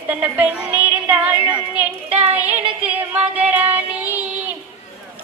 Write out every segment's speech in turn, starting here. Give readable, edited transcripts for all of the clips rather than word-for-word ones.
எத்தனை பெண் இருந்தாலும் என் தாய் எனக்கு மகாராணி.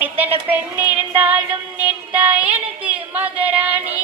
எத்தனை பெண் இருந்தாலும் என் தாய் எனக்கு மகாராணி.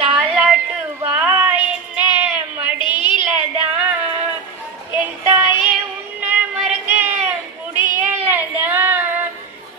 தாலாட்டுவா என்ன மடியில தான், என் தாயே உன்னை மறக்க முடியலதான்.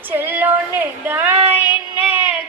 செல்லோன்னு தான் என்ன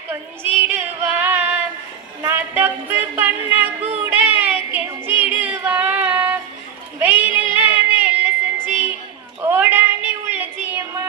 கொஞ்சிடுவா, நான் தப்பு பண்ண கூட கெஞ்சிடுவா. வெயிலில் வேலை செஞ்சு ஓடானி உள்ளச்சியம்மா,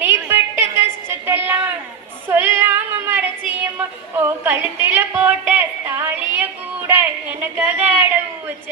நீ பட்ட கஷ்டத்தெல்லாம் சொல்லாம மறைச்சியம்மா. ஓ கழுத்துல போட்ட தாலிய கூட எனக்காக அடவு வச்ச.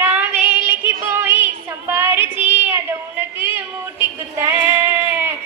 நான் வேலைக்கு போய் சம்பாரிச்சு அதை உனக்கு மூட்டி குத்தேன்.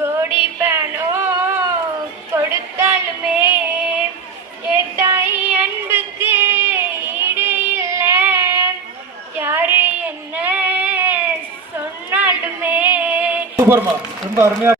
கோடி பணோ கொடுத்தாலுமே என் தாய் அன்புக்கு ஈடு இல்லை. யாரு என்ன சொன்னாலுமே. ரொம்ப அருமையா.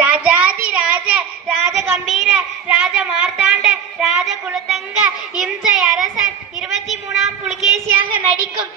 ராஜாதி ராஜ ராஜ கம்பீர ராஜ மார்த்தாண்ட ராஜ குலத்தங்க இம்சை அரசன் 23ஆம் புலிகேசியாக நடிக்கும்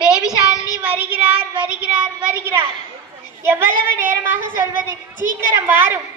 பேபிஷாலினி வருகிறார் வருகிறார் வருகிறார். எவ்வளவு நேரமாக சொல்வது, சீக்கிரம் வாரும்.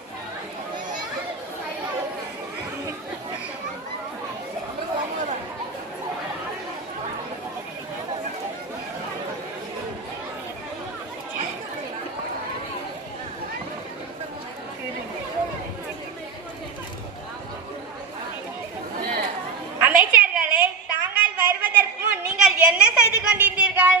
அமைச்சர்களே, தாங்கள் வருவதற்கு முன் நீங்கள் என்ன செய்து கொண்டிருந்தீர்கள்?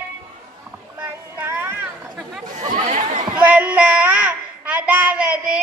மன்னா, அதாவது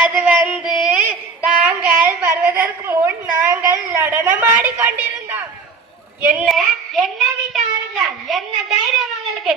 அது தாங்கள் வருவதற்கு முன் நாங்கள் நடனமாடி கொண்டிருந்தோம். என்ன என்ன விட்டார்கள்? என்ன தைரியம் உங்களுக்கு?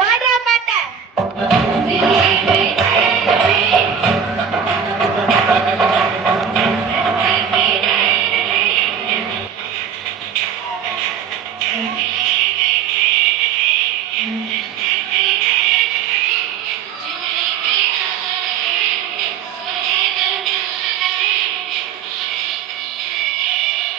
போடுற பாட்ட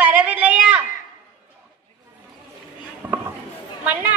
வரவில்லையா? மன்னா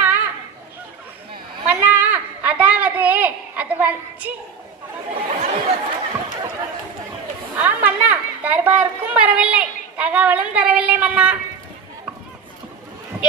மன்னா, அதாவது அது மன்னா, தர்பாருக்கும் வரவில்லை, தகவலும் தரவில்லை மன்னா.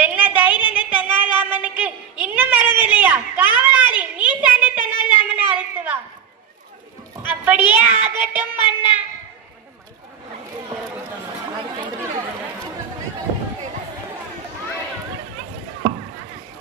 என்ன தைரியம் தென்னாலிராமனுக்கு இன்னும் வரவில்லையா? காவலாளி, நீ சென்று தென்னாலிராமனை அழைத்து வா. அப்படியே ஆகட்டும் மன்னா.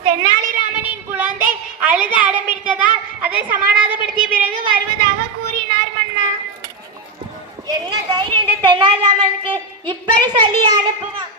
தென்னாலிராமனின் குழந்தை அழுது அடம்பிடித்ததால் அதை சமாதானப்படுத்திய பிறகு வருவதாக கூறினார் மன்னா. என்ன தைரியம் தென்னாலிராமனுக்கு இப்படி சொல்லி அனுப்புவான்?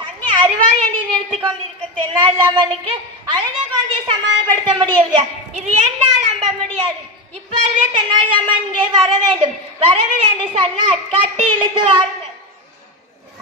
தன்னை அறிவாள் என்று நிறுத்திக் கொண்டிருக்க தென்னாலிராமனுக்கு அழுத குழந்தையை சமாதானப்படுத்த முடியவில்லையா? இது என்னால் நம்ப முடியாது. இப்பொழுதே தென்னாலிராமன் இங்கே வர வேண்டும். வரவில்லை என்று சொன்னால் கட்டி இழுத்து வாருங்கள்.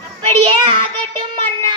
அப்படியே ஆகட்டும் மன்னா.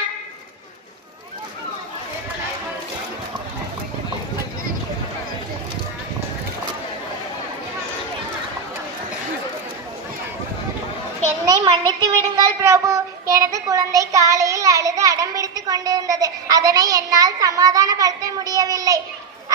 என்னை மன்னித்து விடுங்கள் பிரபு. எனது குழந்தை காலையில் அழுது அடம்பிடித்துக் கொண்டிருந்தது. அதனை என்னால் சமாதானப்படுத்த முடியவில்லை.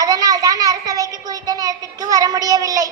அதனால் தான் அரசவைக்கு குறித்த நேரத்திற்கு வர முடியவில்லை.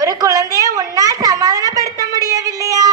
ஒரு குழந்தையை உன்னால் சமாதானப்படுத்த முடியவில்லையா?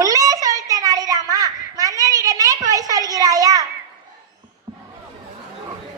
உண்மையை சொல் தெனாலிராமா, மன்னரிடமே போய் சொல்கிறாயா?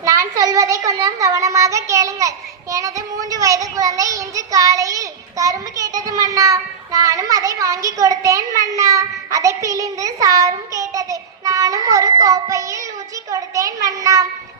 நான் சொல்வதை கொஞ்சம் கவனமாக கேளுங்கள். எனது 3 வயது குழந்தை இன்று காலையில் கரும்பு கேட்டது மன்னா. நானும் அதை வாங்கி கொடுத்தேன் மன்னா. அதை பிழிந்து சாரும் கேட்டது. நானும் ஒரு கோப்பையில் ஊற்றி கொடுத்தேன் மன்னா.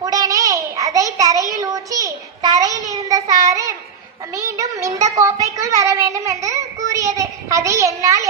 உடனே அதை தரையில் ஊற்றி தரையில் இருந்த சாறு மீண்டும் இந்த கோப்பைக்குள் வர வேண்டும் என்று கூறியது. அது என்னால்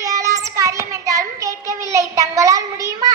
இயலாத காரியம் என்றாலும் கேட்கவில்லை. தங்களால் முடியுமா?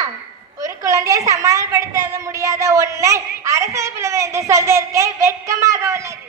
ஒரு குழந்தையை சமாதானப்படுத்த முடியாத ஒன்றை அரசவை பிளவு என்று சொல்வதற்கே வெட்கமாக உள்ளது.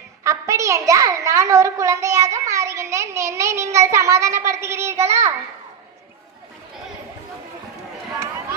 நான் ஒரு குழந்தையாக மாறுகின்றேன். என்னை நீங்கள் சமாதானப்படுத்துகிறீர்களா?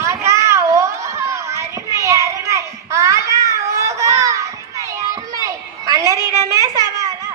ஆகா ஓஹோ அருமை அருமை. ஆகா ஓஹோ அருமை அருமை. மன்னரிடமே சவாலா?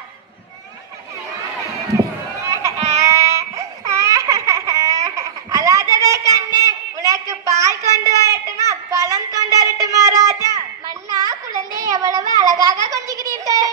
அலாதவே கண்ணே, உனக்கு பால் கொண்டு வரட்டுமா பழம் கொண்டு வரட்டுமா ராஜா? மன்னா, குழந்தை எவ்வளவு அழகாக கொஞ்சுகிறீர்கள்.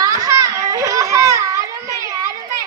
ஆஹா ஓஹோ அருமை அருமை.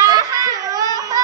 ஆஹா ஓஹோ.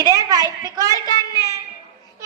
இதே வைத்துக்கோள் கண்ணே.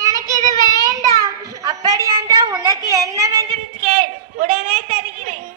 எனக்கு இது வேண்டாம். அப்படி என்றால் உனக்கு என்ன வேண்டும் கேள், உடனே தருகிறேன்.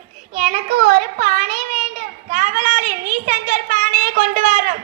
எனக்கு ஒரு பானை வேண்டும். காவலாளி, நீ செஞ்ச ஒரு பானையை கொண்டு வரும்.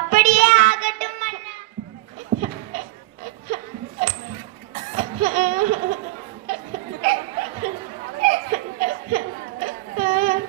அப்படியே ஆகட்டும் மன்னா.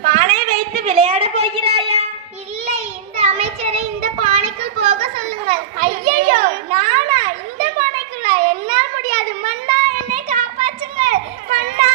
பானை வைத்து விளையாட போகிறாயா? இல்லை, இந்த அமைச்சரை இந்த பானைக்குள் போக சொல்லுங்கள். ஐயையோ, நானா இந்த பானைக்குள்ளா? என்னால் முடியாது மன்னா, என்னை காப்பாற்றுங்கள் மன்னா.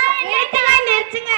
நிறுத்துங்க.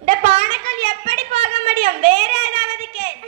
இந்த பானைக்குள் எப்படி போக முடியும்? வேற ஏதாவது கேள்.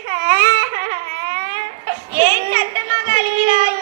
ஏன் சத்தமாக அழுகிறாய்?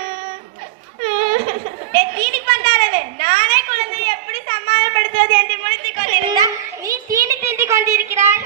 தீனி பண்டாரவே, நானே குழந்தையை எப்படி சமாதானப்படுத்துவது என்று முடித்துக் கொண்டிருந்தால் நீ தீனி திண்டிக் கொண்டிருக்கிறாய்.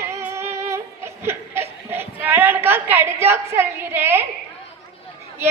நான் உனக்கு கடு ஜோக் சொல்கிறேன்.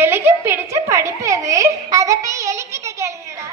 எலிக்கு பிடிச்ச படிப்பு எது? அதை போய் எலிக்கிட்ட கேளுங்கடா.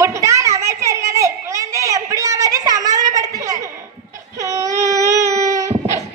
முட்டாள் அமைச்சர்களை, குழந்தையை எப்படியாவது சமாதானப்படுத்துங்கள்.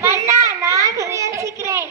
மன்னா, நான் முயற்சிக்கிறேன்.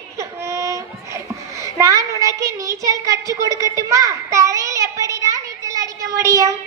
நான் உனக்கு நீச்சல் கற்றுக் கொடுக்கட்டுமா? தரையில் எப்படிதான் நீச்சல் அடிக்க முடியும்?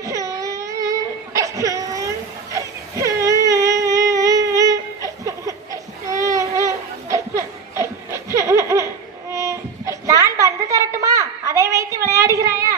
நான் பந்து தரட்டுமா? அதை வைத்து விளையாடுகிறாயா?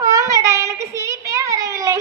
போங்கடா, எனக்கு சிரிப்பே வரவில்லை.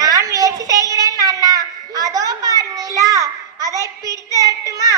நான் முயற்சி செய்கிறேன் மன்னா. அதோ பார் நிலா, அதை பிடித்தட்டுமா?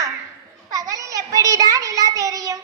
பகலில் எப்படிதான் நிலா தெரியும்?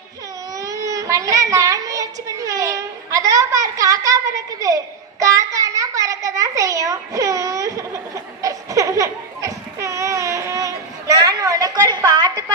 மன்னா, நான் முயற்சி பண்ணுகிறேன். அதோ பார் காக்கா பறக்குது. காக்கானா பறக்க தான் செய்யும்.